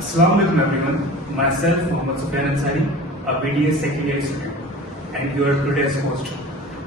Assalamualaikum everyone. Myself Mohammad Sufyan Ansari, a BDS second year student, and your today's host.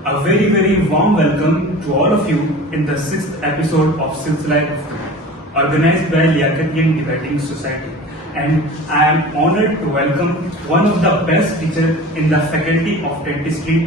A very warm welcome to all of you in the 6th episode of Silsila Guftagoo, organized by Liaqatian Debating Society. And I am honored to welcome one of the best teachers in the faculty of dentistry,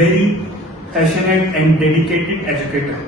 very passionate and dedicated educator,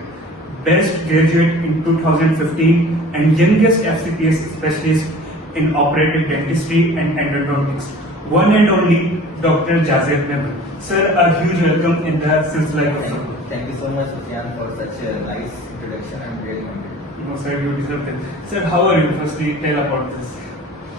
best graduate in 2015 and youngest FCPS specialist in operative dentistry and endodontics, one and only Dr. Jazir Member. Sir, a huge welcome in the Silsila Guftagoo. Thank you so much, Sufyan, for such a nice introduction. I'm really honored. No, sir, you deserve it. Sir, how are you? Firstly, tell about this.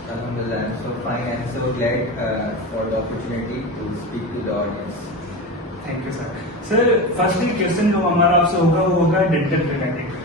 Alhamdulillah, I'm so fine. I'm so glad for the opportunity to speak to the audience. Thank you sir. Sir, firstly question जो हमारा आपसे होगा वो होगा dental related.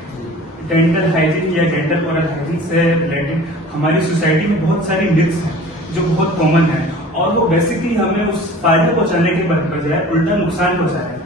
Dental hygiene या dental oral hygiene से related हमारी society में बहुत सारी मिथ्स हैं जो बहुत कॉमन है और वो बेसिकली हमें उस फायदे पहुंचाने के बजाय उल्टा नुकसान पहुंचा रहे हैं.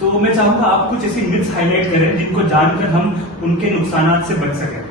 तो मैं चाहूंगा आप कुछ ऐसी मिथ्स हाईलाइट करें जिनको जानकर हम उनके नुकसान से बच सकें.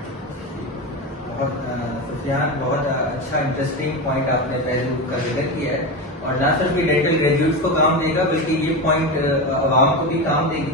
सुफियान, बहुत अच्छा इंटरेस्टिंग पॉइंट आपने पहले का जिक्र किया है और ना सिर्फ ये डेंटल ग्रेजुएट्स को काम देगा बल्कि ये पॉइंट आवाम को भी काम देगी.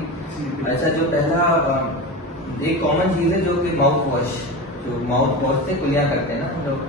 अच्छा, जो पहला एक कॉमन चीज है जो कि माउथ वॉश, जो माउथ वॉश से कुलियां करते हैं ना हम लोग,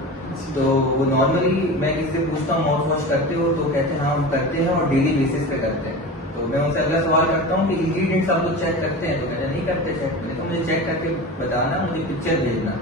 तो वो नॉर्मली मैं किसी से पूछता हूँ माउथ वॉश करते हो तो कहते हैं हाँ हम करते हैं और डेली बेसिस पे करते हैं. तो मैं उनसे अगला सवाल करता हूँ कि इंग्रेडिएंट्स आप लोग चेक करते हैं, तो कहते हैं नहीं करते चेक. तो मुझे चेक करके बताना, मुझे पिक्चर भेजना.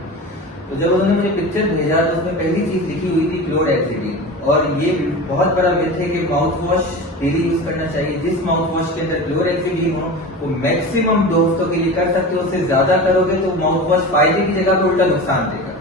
तो जब उन्होंने मुझे पिक्चर भेजा तो उसमें पहली चीज लिखी हुई थी क्लोरहेक्सिडिन. और ये बहुत बड़ा मिथ है कि माउथ वॉश डेली यूज करना चाहिए. जिस माउथ वॉश के अंदर क्लोरहेक्सिडिन हो वो मैक्सिमम दो हफ्तों के लिए कर सकते हो, उससे ज्यादा करोगे तो माउथ वॉश फायदे की जगह पर उल्टा नुकसान देगा.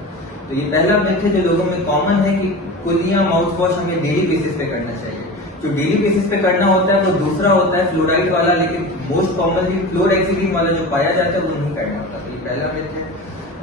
तो ये पहला मिथ है जो लोगों में कॉमन है कि कुलियां माउथ वॉश हमें डेली बेसिस पे करना चाहिए. जो डेली बेसिस पे करना होता है वो दूसरा होता है फ्लोराइड वाला, लेकिन मोस्ट कॉमनली क्लोरहेक्सिडिन वाला जो पाया जाता है वो नहीं करना होता. तो ये पहला मिथ है.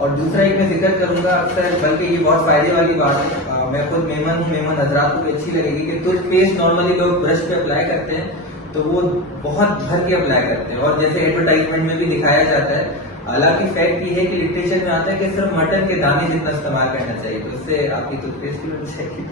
और दूसरा एक मैं जिक्र करूंगा अक्सर, बल्कि ये बहुत फायदे वाली बात है. मैं खुद मेमन हूँ, मेमन हजरात को भी अच्छी लगेगी कि टूथपेस्ट नॉर्मली लोग ब्रश पे अप्लाई करते हैं तो वो बहुत भर के अप्लाई करते हैं और जैसे एडवर्टाइजमेंट में भी दिखाया जाता है. हालांकि फैक्ट ये है कि लिटरेचर में आता है कि सिर्फ मटन के दाने जितना इस्तेमाल करना चाहिए, तो इससे आपकी टूथपेस्ट भी बन जाएगी.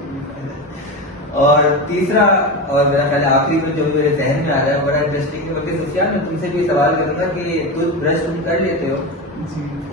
और तीसरा और मेरा ख्याल आखिरी में जो मेरे जहन में आ रहा है बड़ा इंटरेस्टिंग है, बल्कि सुफियान मैं तुमसे भी सवाल करूंगा कि टूथ ब्रश तुम कर लेते हो,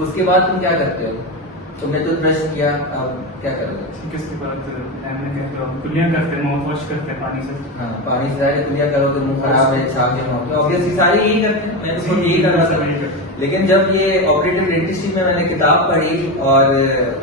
उसके बाद तुम क्या करते हो? तुमने टूथ ब्रश किया, अब क्या करोगे? किसके बाद कुलियां करते हैं, माउथ वॉश करते हैं पानी से. हाँ, पानी से सारे कुलियां करोगे, मुंह खराब है, छाप है, ऑब्वियसली सारे यही करते हैं. मैं खुद यही कर रहा था. लेकिन जब ये ऑपरेटिव डेंटिस्ट्री में मैंने किताब पढ़ी और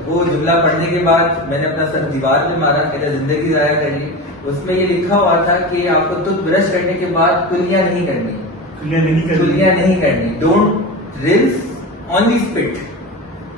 वो जुमला पढ़ने के बाद मैंने अपना सर दीवार में मारा, कहते जिंदगी जाया करी. उसमें ये लिखा हुआ था कि आपको टूथ ब्रश करने के बाद कुलियां नहीं करनी. कुलियां नहीं करनी. Don't rinse on the spit.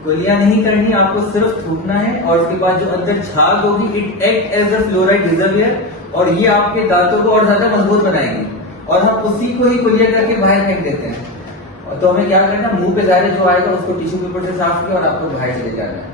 कुलियां नहीं करनी, आपको सिर्फ थूकना है और उसके बाद जो अंदर झाग होगी it act as a fluoride reservoir और ये आपके दांतों को और ज्यादा मजबूत बनाएगी. और हम उसी को ही कुलिया करके बाहर फेंक देते हैं. तो हमें क्या करना, मुंह पे जाहिर जो आएगा उसको टिश्यू पेपर से साफ किया और आपको बाहर चले जाना है.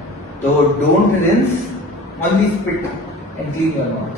तो don't rinse on the spit and clean your mouth.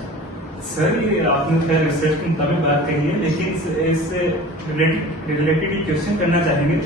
Sir, ये आपने खैर रिसर्च की तभी बात कही है, लेकिन इससे रिलेटेड क्वेश्चन करना चाहेंगे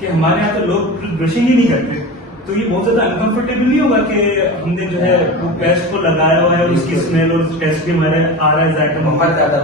कि हमारे यहाँ तो लोग ब्रशिंग ही नहीं करते, तो ये बहुत ज्यादा अनकंफर्टेबल नहीं होगा कि हमने जो है वो पेस्ट को लगाया हुआ है, उसकी स्मेल और टेस्ट भी हमारे आ रहा है जायका बहुत ज्यादा.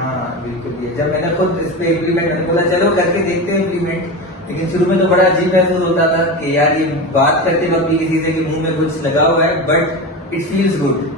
हाँ बिल्कुल. ये जब मैंने खुद इस पे इम्प्लीमेंट, मैंने बोला चलो करके देखते हैं इम्प्लीमेंट, लेकिन शुरू में तो बड़ा अजीब महसूस होता था कि यार ये बात करते वक्त भी किसी से कि मुंह में कुछ लगा हुआ है, बट इट फील्स गुड.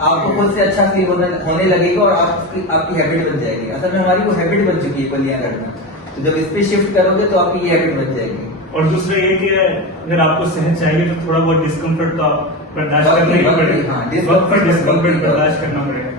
आपको खुद से अच्छा फील होने लगेगा और आपकी हैबिट बन जाएगी. असल में हमारी वो हैबिट बन चुकी है कुलियां करना, तो जब इस पे शिफ्ट करोगे तो आपकी ये हैबिट बन जाएगी. और दूसरा ये कि अगर आपको सेहत चाहिए तो थोड़ा बहुत डिस्कम्फर्ट तो आप बर्दाश्त करना ही पड़ेगा. वक्त पर डिस्कम्फर्ट बर्दाश्त करना पड़ेगा.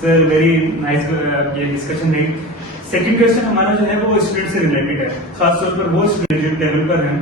सर, वेरी नाइस ये डिस्कशन रही. सेकंड क्वेश्चन हमारा जो है वो स्टूडेंट से रिलेटेड है, खासतौर पर वो स्टूडेंट लेवल पर हैं.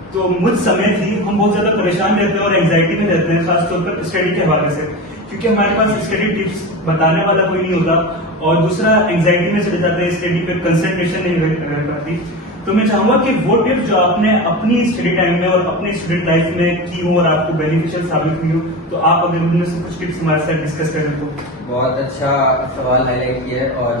तो मुझ समय थी हम बहुत ज्यादा परेशान रहते हैं और एंग्जाइटी में रहते हैं, खासतौर पर स्टडी के हवाले से, क्योंकि हमारे पास स्टडी टिप्स बताने वाला कोई नहीं होता और दूसरा एंग्जाइटी में चले जाता है, स्टडी पे कंसंट्रेशन नहीं रह पाती. तो मैं चाहूंगा कि वो टिप्स जो आपने अपनी स्टडी टाइम में और अपनी स्टूडेंट लाइफ में की हो और आपको बेनिफिशियल साबित हुई हो, तो आप अगर उनमें से कुछ टिप्स हमारे साथ डिस्कस करें तो. बहुत अच्छा सवाल हाईलाइट किया है और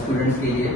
स्टूडेंट्स के लिए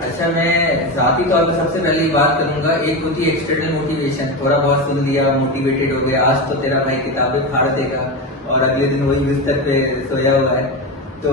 अच्छा, मैं जाती तौर पर सबसे पहले ही बात करूंगा, एक होती है एक्सटर्नल मोटिवेशन, थोड़ा बहुत सुन लिया, मोटिवेटेड हो गया, आज तो तेरा भाई किताबें फाड़ देगा और अगले दिन वही बिस्तर पे सोया हुआ है। तो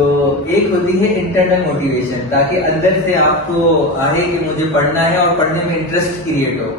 एक होती है इंटरनल मोटिवेशन, ताकि अंदर से आपको आए कि मुझे पढ़ना है और पढ़ने में इंटरेस्ट क्रिएट हो।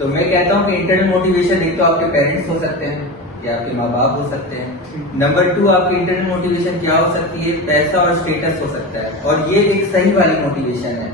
तो मैं कहता हूँ कि इंटरनल मोटिवेशन एक तो आपके पेरेंट्स हो सकते हैं या आपके माँ बाप हो सकते हैं। नंबर 2 आपकी इंटरनल मोटिवेशन क्या हो सकती है, पैसा और स्टेटस हो सकता है, और ये एक सही वाली मोटिवेशन है।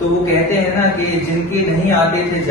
तो वो कहते हैं ना कि जिनके नहीं आते थे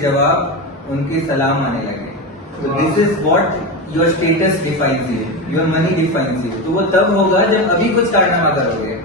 जवाब उनके सलाम आने लगे। तो this is what your status defines you, your money defines you. तो वो तब होगा जब अभी कुछ कारनामा करोगे।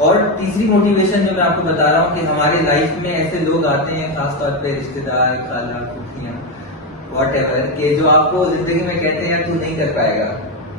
और तीसरी मोटिवेशन जो मैं आपको बता रहा हूँ कि हमारे लाइफ में ऐसे लोग आते हैं, खासतौर पे रिश्तेदार, खाला, फूफियाँ, व्हाटएवर, कि जो आपको जिंदगी में कहते हैं यार तू नहीं कर पाएगा।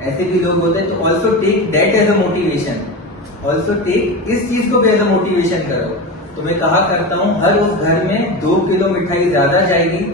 ऐसे भी लोग होते हैं। तो also take that as a motivation, also take इस चीज को भी एज अ मोटिवेशन करो। तो मैं कहा करता हूँ हर उस घर में 2 किलो मिठाई ज्यादा जाएगी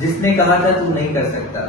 जिसने कहा था तू नहीं कर सकता।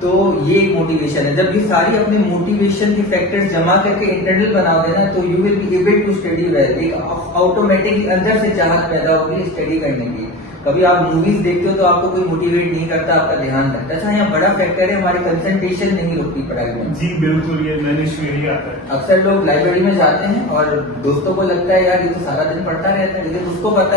तो ये एक मोटिवेशन है। जब ये सारी अपने मोटिवेशन के फैक्टर्स जमा करके इंटरनल बनाओगे ना, तो you will be able to study well. एक ऑटोमेटिकली अंदर से चाहत पैदा होगी स्टडी करने की। कभी आप मूवीज देखते हो तो आपको कोई मोटिवेट नहीं करता, आपका ध्यान लगता है। अच्छा, यहाँ बड़ा फैक्टर है हमारी कंसंट्रेशन नहीं रुकती पढ़ाई में। जी बिल्कुल, ये मैंने यही आता है। अक्सर लोग लाइब्रेरी में जाते हैं और दोस्तों को लगता है यार ये तो सारा दिन पढ़ता रहता है, लेकिन उसको पता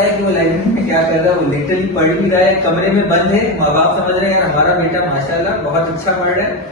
है कि वो लाइब्रेरी में क्या कर रहा है। वो लिटरली पढ़ भी रहा है, कमरे में बंद है, माँ बाप समझ रहे हैं यार हमारा बेटा माशाल्लाह बहुत अच्छा पढ़ रहा है,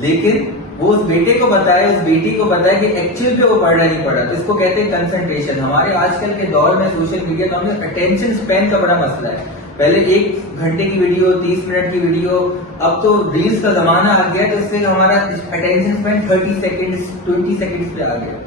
लेकिन वो उस बेटे को बताया, उस बेटी को बताया कि एक्चुअल पे वो पढ़ा नहीं पढ़ा। तो इसको कहते हैं कंसंट्रेशन। हमारे आजकल के दौर में सोशल मीडिया का अटेंशन स्पैन का बड़ा मसला है। पहले 1 घंटे की वीडियो, 30 मिनट की वीडियो, अब तो रील्स का जमाना आ गया, तो इससे हमारा अटेंशन स्पैन 30 सेकंड्स 20 सेकंड्स पे आ गया।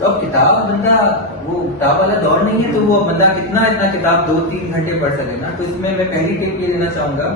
तो अब किताब बंदा, वो किताब वाला दौर नहीं है, तो वो बंदा कितना इतना किताब 2-3 घंटे पढ़ सके ना। तो इसमें मैं पहली टिप ये देना चाहूंगा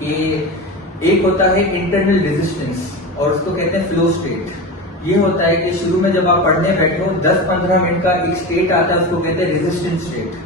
कि एक होता है इंटरनल रेजिस्टेंस और उसको कहते हैं फ्लो स्टेट। ये होता है कि शुरू में जब आप पढ़ने बैठो 10-15 मिनट का एक स्टेट आता है, उसको कहते हैं रेजिस्टेंस स्टेट,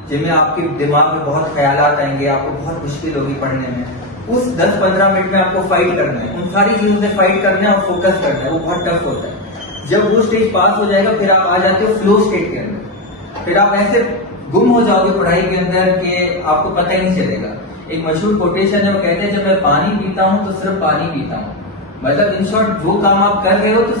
जिसमें आपके दिमाग में बहुत ख्यालात आएंगे, आपको बहुत मुश्किल होगी पढ़ने में। उस 10-15 मिनट में आपको फाइट करना है, उन सारी चीजों से फाइट करना है और फोकस करना है। वो बहुत टफ होता है। जब वो स्टेज पास हो जाएगा फिर आप आ जाते हो फ्लो स्टेट के अंदर। फिर आप ऐसे गुम हो जाओगे पढ़ाई के अंदर कि आपको पता ही नहीं चलेगा। एक मशहूर कोटेशन है, वो कहते हैं जब मैं पानी पीता हूँ तो सिर्फ पानी पीता हूँ। मतलब इन शॉर्ट वो काम आप कर रहे हो तो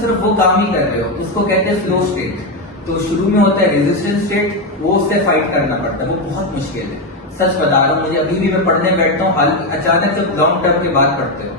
सिर्फ वो काम ही कर रहे हो, उसको कहते हैं फ्लो स्टेट। तो शुरू में होता है रेजिस्टेंस स्टेट, वो उससे फाइट करना पड़ता है, वो बहुत मुश्किल है। सच बता रहा हूँ, मुझे अभी भी मैं पढ़ने बैठता हूँ, अचानक जब लॉन्ग टर्म के बाद पढ़ते हो,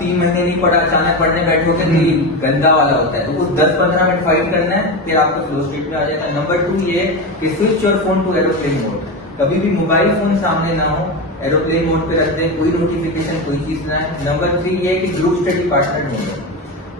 3 महीने नहीं पढ़ा, अचानक पढ़ने बैठोगे तो ये गंदा वाला होता है। तो उस 10-15 मिनट फाइट करना है, फिर आपको फ्लो स्टेट में आ जाता है। नंबर 2 ये कि switch your phone to aeroplane mode. कभी भी मोबाइल फोन सामने ना हो, एरोप्लेन मोड पे रख दें, कोई नोटिफिकेशन कोई चीज ना है। नंबर 3 ये कि ग्रुप स्टडी पार्टनर ढूंढो।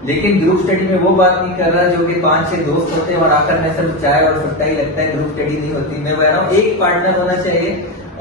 लेकिन ग्रुप स्टडी में वो बात नहीं कर रहा जो कि 5-6 दोस्त होते हैं और आकर में सिर्फ चाय और सुट्टा ही लगता है, ग्रुप स्टडी नहीं होती। मैं कह रहा हूँ एक पार्टनर होना चाहिए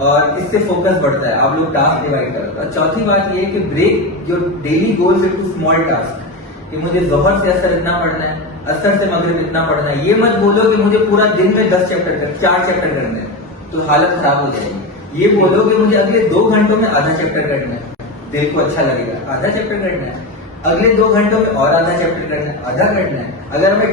और इससे फोकस बढ़ता है। आप लोग टास्क डिवाइड करो। और चौथी बात ये कि break your daily goals into small task, कि मुझे जोहर से असर इतना पढ़ना है, असर से मगरिब इतना पढ़ना है। ये मत बोलो कि मुझे पूरा दिन में 10 चैप्टर 4 चैप्टर करने हैं, तो हालत खराब हो जाएगी। ये बोलो कि मुझे अगले 2 घंटों में आधा चैप्टर करना है, दिल को अच्छा लगेगा, आधा चैप्टर करना है। अगले 2 घंटों में और आधा चैप्टर करना है, आधा करना है। अगर मैं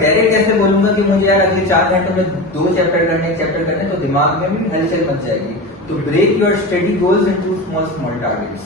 डायरेक्ट ऐसे बोलूंगा कि मुझे यार अगले 4 घंटों में 2 चैप्टर करने, 1 चैप्टर करने, तो दिमाग में भी हलचल मच जाएगी। तो break your study goals into small targets.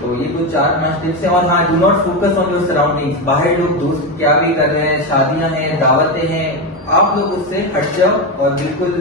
तो ये कुछ 4-5 टिप्स हैं। और हाँ, do not focus on your surroundings. बाहर लोग दोस्त क्या भी कर रहे हैं, शादियां हैं, दावतें हैं, आप लोग उससे हट जाओ और बिल्कुल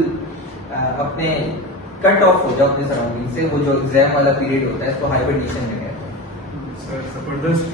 अपने कट ऑफ हो जाओ अपने सराउंडिंग से। वो जो एग्जाम वाला पीरियड होता है इसको हाइबरनेशन में कहते हैं। सर जबरदस्त,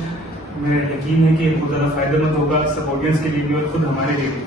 मैं यकीन है कि बहुत ज़्यादा फायदेमंद होगा सब ऑडियंस के लिए भी और खुद हमारे लिए भी।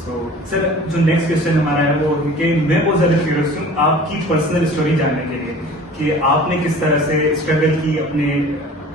तो सर जो नेक्स्ट क्वेश्चन हमारा है वो कि मैं बहुत ज़्यादा क्यूरियस हूँ आपकी पर्सनल स्टोरी जानने के लिए कि आपने किस तरह से स्ट्रगल की अपने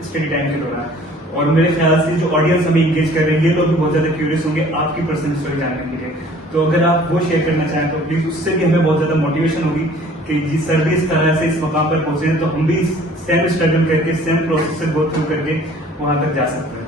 स्टडी टाइम के दौरान। और मेरे ख्याल से जो ऑडियंस हमें इंगेज कर रहे हैं ये लोग भी बहुत ज़्यादा क्यूरियस होंगे आपकी पर्सनल स्टोरी जानने के लिए। तो अगर आप वो शेयर करना चाहें तो प्लीज़, उससे भी हमें बहुत ज़्यादा मोटिवेशन होगी कि जी सर भी इस तरह से इस मकाम पर पहुंचे हैं तो हम भी सेम स्ट्रगल करके सेम प्रोसेस से गो थ्रू करके वहां तक जा सकते हैं।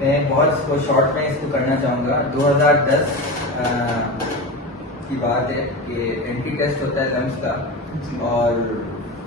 मैं बहुत शॉर्ट में इसको करना चाहूँगा। 2010 की बात है कि एंट्री टेस्ट होता है लम्स का, और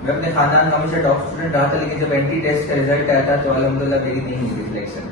मैं अपने खानदान का हमेशा टॉप स्टूडेंट रहा था, लेकिन जब एंट्री टेस्ट का रिजल्ट आया था तो अल्हम्दुलिल्लाह मेरी नहीं हुई सिलेक्शन।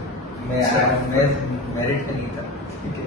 मैं मेरिट नहीं था। ठीक है,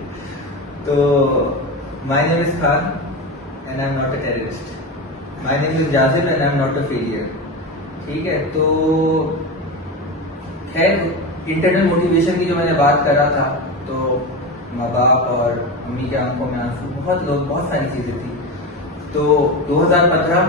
तो my name is Khan and I am not a terrorist, my name is Jazib and I am not a failure. ठीक है, तो खैर इंटरनल मोटिवेशन की जो मैंने बात कर रहा था, तो माँ बाप और अम्मी के आंखों में आंसू, बहुत लोग, बहुत सारी चीजें थी। तो 2015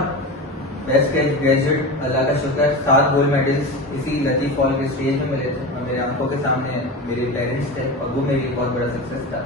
बेस्ट ग्रेजुएट, अल्लाह का शुक्र, 7 गोल्ड मेडल्स इसी लतीफ हॉल के स्टेज में मिले थे और मेरे आंखों के सामने मेरे पेरेंट्स थे और वो मेरे लिए बहुत बड़ा सक्सेस था।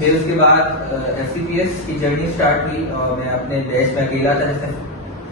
फिर उसके बाद FCPS की जर्नी स्टार्ट हुई और मैं अपने बैच में अकेला था, जैसे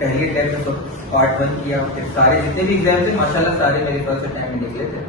पहले अटैम्प्ट में पार्ट 1 किया, फिर सारे जितने भी एग्जाम थे माशाल्लाह सारे मेरे फर्स्ट अटैम्प्ट में निकले थे।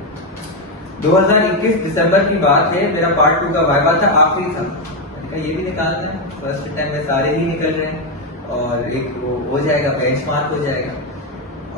2021 दिसंबर की बात है, मेरा पार्ट 2 का वाइवा था, आखिरी था, मैंने कहा ये भी निकालना है, फर्स्ट अटैम्प्ट में सारे ही निकल रहे हैं और एक वो हो जाएगा, बेंचमार्क हो जाएगा।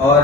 और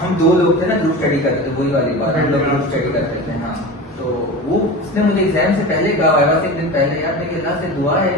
हम 2 लोग थे ना, ग्रुप स्टडी करते थे, वही वाली बात, हम लोग ग्रुप स्टडी करते थे। हाँ, तो वो उसने मुझे एग्जाम से पहले कहा, वाइवा से एक दिन पहले, यार मेरी अल्लाह से दुआ है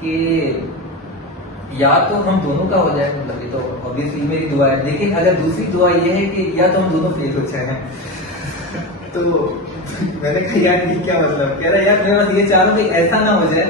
कि या तो हम दोनों का हो जाए, मतलब ये तो ऑब्वियसली मेरी दुआ है, लेकिन अगर दूसरी दुआ ये है कि या तो हम दोनों फेल हो जाए। तो मैंने कहा यार ये क्या मतलब, कह रहा यार मैं बस ये चाह रहा हूँ कि ऐसा ना हो जाए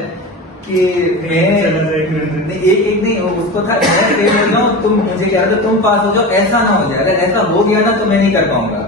कि मैं एक नहीं हो, उसको था मैं फेल हो जाऊँ, तुम मुझे कह रहे हो तुम पास हो जाओ, ऐसा ना हो जाए, अगर ऐसा हो गया ना तो मैं नहीं कर पाऊंगा,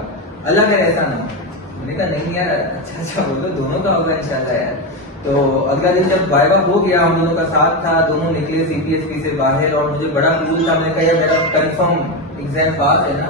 अल्लाह करे ऐसा ना हो। मैंने कहा नहीं यार, अच्छा बोलो, दोनों का होगा इंशाल्लाह यार। तो अगला दिन जब वाइवा हो गया, हम दोनों का साथ था, दोनों निकले CPSP से बाहर और मुझे बड़ा मूड था, मैंने कहा यार मेरा कंफर्म एग्जाम पास है ना।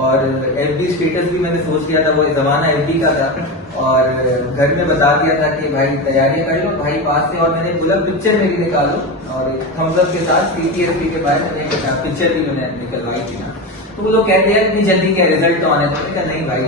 और FB स्टेटस भी मैंने सोच लिया था, वो जमाना FB का था, और घर में बता दिया था कि भाई तैयारी कर लो, भाई पास से। और मैंने बोला पिक्चर मेरी निकालो, और थम्स अप के साथ CPSP के बाद मैंने पिक्चर भी मैंने निकलवाई थी ना। तो वो लोग कहते हैं इतनी जल्दी क्या, रिजल्ट तो आने थे, मैंने कहा नहीं भाई।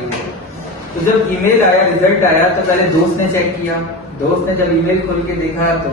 तो जब ईमेल आया, रिजल्ट आया, तो पहले दोस्त ने चेक किया, दोस्त ने जब ईमेल खोल के देखा तो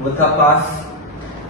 वो था पास।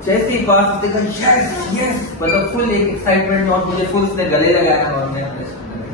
जैसे ही पास देखा, यस यस, मतलब फुल एक एक्साइटमेंट, और मुझे फुल उसने गले लगाया और मैं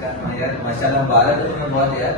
कहा यार माशाल्लाह मुबारक है तुम्हें बहुत यार,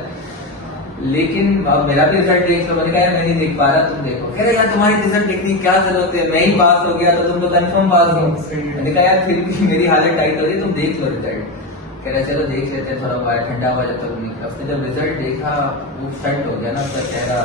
लेकिन अब मेरा भी रिजल्ट देख लो। मैंने कहा यार मैं नहीं देख पा रहा, तुम देखो। कह रहे यार तुम्हारी रिजल्ट देखने की क्या जरूरत है, मैं ही पास हो गया तो तुम तो कंफर्म पास हो। मैंने कहा यार फिर भी मेरी हालत टाइट हो रही, तुम देख लो रिजल्ट। कह रहा चलो देख लेते हैं, थोड़ा बाहर ठंडा हो जाए तो निकला। उसने जब रिजल्ट देखा, वो स्टंट हो गया ना, उसका चेहरा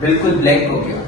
बिल्कुल ब्लैक हो गया।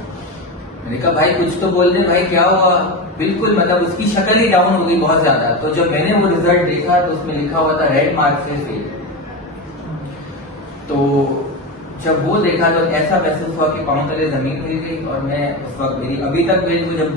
मैंने कहा भाई कुछ तो बोल दे भाई, क्या हुआ। बिल्कुल मतलब उसकी शक्ल ही डाउन हो गई बहुत ज्यादा। तो जब मैंने वो रिजल्ट देखा तो उसमें लिखा हुआ था रेड मार्क से फेल। तो जब वो देखा तो ऐसा महसूस हुआ कि पांव तले जमीन हिल गई। और मैं उस वक्त मेरी अभी तक मेरे को जब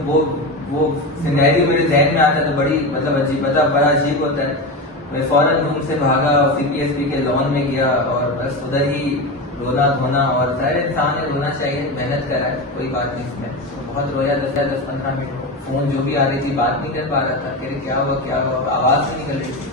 वो सिनेरियो मेरे जहन में आता है तो बड़ी मतलब अजीब, बड़ा अजीब होता है। मैं फौरन रूम से भागा, CPSP के लॉन में गया और बस उधर ही रोना धोना। और सारे इंसान ने रोना चाहिए, मेहनत करा है, कोई बात नहीं इसमें। तो बहुत रोया, 10-15 मिनट। फोन जो भी आ रही थी बात नहीं कर पा रहा था, कह रहे क्या हुआ, आवाज नहीं निकल रही थी।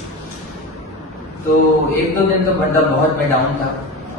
तो 1-2 दिन तो बंदा बहुत मैं डाउन था।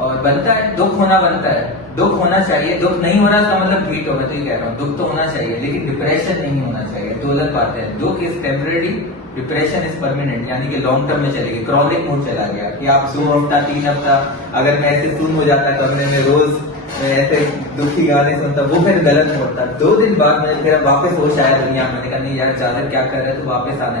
और बनता है, दुख होना बनता है, दुख होना चाहिए। दुख नहीं हो रहा तो मतलब ठीक हो, मैं तो ये कह रहा हूँ दुख तो होना चाहिए, लेकिन डिप्रेशन नहीं होना चाहिए। 2 अलग बातें हैं। दुख is temporary, depression is permanent, यानी कि लॉन्ग टर्म में चलेगी। क्रॉनिक मोड चला गया कि आप 2 हफ्ता 3 हफ्ता अगर मैं ऐसे सुन हो जाता कमरे में, रोज मैं ऐसे दुखी गाने सुनता, वो फिर गलत मोड था। 2 दिन बाद मैं फिर वापस होश आया दुनिया में। मैंने कहा नहीं यार ज्यादा क्या कर रहे, तो वापस आना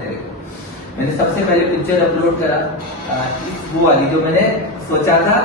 तेरे को। मैंने सबसे पहले पिक्चर अपलोड करा, वो वाली जो मैंने सोचा था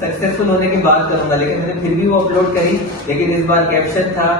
सक्सेसफुल होने की बात करूंगा, लेकिन मैंने फिर भी वो अपलोड करी। लेकिन इस बार कैप्शन था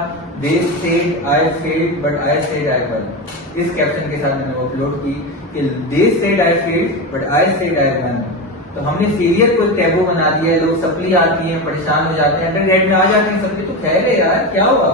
They said I failed but I said I won। इस कैप्शन के साथ मैंने वो अपलोड की कि They said I failed but I said I won। तो हमने फेलियर को टैबू बना दिया है। लोग सप्ली आती हैं, परेशान हो जाते हैं, अंडर ग्रेड में आ जाते हैं सप्ली, तो खैर है यार क्या हुआ।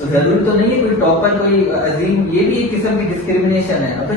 तो जरूरी तो नहीं है कोई टॉपर, कोई अजीम, ये भी एक किस्म की डिस्क्रिमिनेशन है। अगर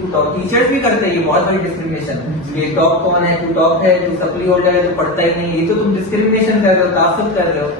तू टॉप, टीचर्स भी करते हैं ये बहुत बड़ी डिस्क्रिमिनेशन। ये टॉप कौन है, तू टॉप है, तू सप्ली होल्डर है, तू पढ़ता ही नहीं, ये तो तुम डिस्क्रिमिनेशन कर रहे हो, तासुब कर रहे हो।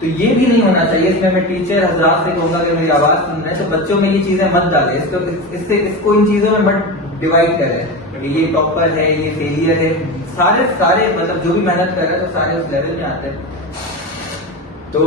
तो ये भी नहीं होना चाहिए। इसमें मैं टीचर हजरात से कहूंगा कि मेरी आवाज सुन रहे हैं तो बच्चों में ये चीजें मत डालें। इसको इन चीजों में मत डिवाइड करें कि ये टॉपर है, ये फेलियर है। सारे मतलब जो भी मेहनत कर रहे हैं तो सारे उस लेवल में आते हैं। तो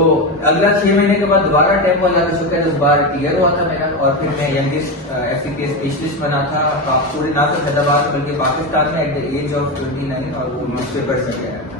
अगला 6 महीने के बाद दोबारा टेम्पो, अल्लाह का शुक्र है, इस बार क्लियर हुआ था मेरा। और फिर मैं यंगेस्ट FCPS स्पेशलिस्ट बना था पूरे ना सिर्फ हैदराबाद बल्कि पाकिस्तान में एट द एज ऑफ 29, और वो न्यूज़पेपर से गया था।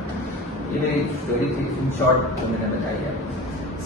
ये मेरी स्टोरी थी इन शॉर्ट जो मैंने बताई है।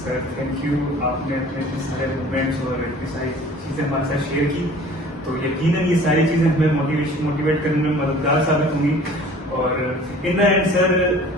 सर थैंक यू, आपने अपने इतने सारे मूवमेंट्स और इतनी सारी चीज़ें हमारे साथ शेयर की। तो यकीनन ये सारी चीज़ें हमें मोटिवेट करने में मददगार साबित होंगी। और इन the and sir,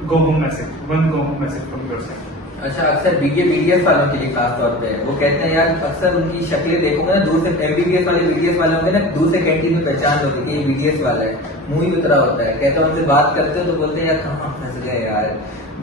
go home message, one go home message from your side. अच्छा, अक्सर बीडीएस वालों के लिए खास तौर पे वो कहते हैं यार, अक्सर उनकी शक्लें देखोगे ना दूर से, एमबीबीएस वाले बीडीएस वाले होंगे ना, दूर से कैंटीन में पहचान होती है कि ये बीडीएस वाला है, मुंह ही उतरा होता है। कहता है उनसे बात करते हो तो बोलते हैं यार कहाँ फंस गए यार।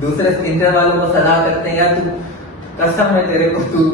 दूसरे इंटर वालों को सलाह करते हैं यार तू कसम है तेरे को, तू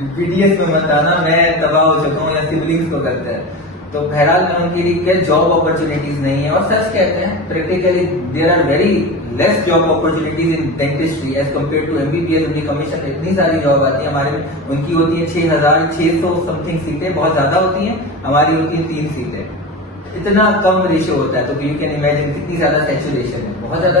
बीडीएस में मत आना, मैं तबाह हो चुका हूँ, या सिबलिंग्स को करते हैं। तो बहरहाल में उनके लिए जॉब अपॉर्चुनिटीज नहीं है, और सच कहते हैं practically there are very less job opportunities in dentistry as compare to MBBS. उनकी कमीशन में इतनी सारी जॉब आती है, हमारे उनकी होती है 6,600 समथिंग सीटें, बहुत ज्यादा होती हैं, हमारी होती है 3 सीटें। इतना कम रेशियो होता है, तो यू कैन इमेजिन कितनी ज्यादा सेचुरेशन है, बहुत ज्यादा,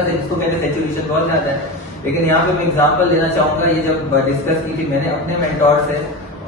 जिसको कहते हैं सेचुरेशन बहुत ज्यादा है। लेकिन यहाँ पे मैं एग्जाम्पल देना चाहूंगा, ये जब डिस्कस की थी मैंने अपने मेंटोर से,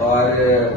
और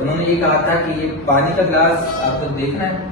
उन्होंने ये कहा था कि ये पानी का ग्लास आपको देखना है,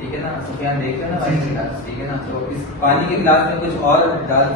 ठीक है ना सुफियान, देख लेना पानी का ग्लास, ठीक है ना। तो इस पानी के ग्लास में कुछ और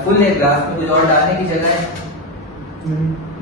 फुल है, ग्लास में कुछ और डालने की जगह है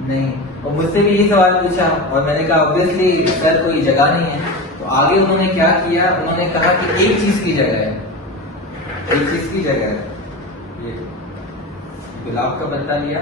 नहीं। और मुझसे भी ये सवाल पूछा, और मैंने कहा ऑब्वियसली सर कोई जगह नहीं है। तो आगे उन्होंने क्या किया, उन्होंने कहा कि एक चीज की जगह है, एक चीज की जगह है। ये गुलाब का पत्ता लिया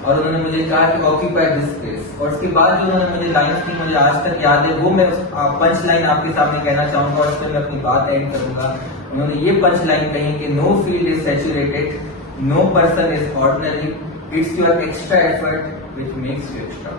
और उन्होंने मुझे कहा कि ऑक्यूपाई दिस स्पेस। और उसके बाद जो उन्होंने मुझे लाइन्स की, मुझे आज तक याद है, वो मैं पंच लाइन आपके सामने कहना चाहूंगा, और उसमें मैं अपनी बात एंड करूंगा। उन्होंने ये पंच लाइन कही कि no field is saturated, no person is ordinary, it's your extra effort which makes you extra.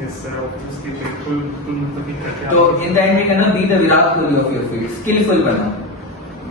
Yes sir, obviously बिल्कुल। तो in the end we can not be the Virat Kohli of your field, skillful बनो।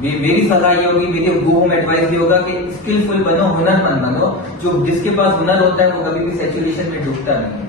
मेरी सलाह ये होगी, मेरी go home advice ये होगा कि स्किलफुल बनो, हुनरमंद बनो। जो जिसके पास हुनर होता है वो कभी भी सैचुरेशन में डूबता नहीं है।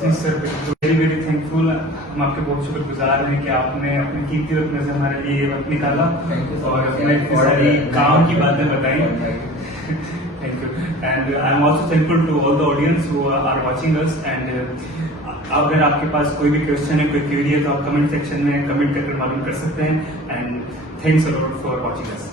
जी सर, वेरी वेरी थैंकफुल। हम आपके बहुत शुक्रगुजार हैं कि आपने अपनी कीमती वक्त में से हमारे लिए ये वक्त निकाला और अपने इतनी सारी काम की बातें बताई। Thank you, and I am also thankful to all the audience who are watching us. And अगर आपके पास कोई भी क्वेश्चन है, कोई क्वेरी है, तो आप कमेंट सेक्शन में कमेंट करके मालूम कर सकते हैं। And thanks a lot for watching us.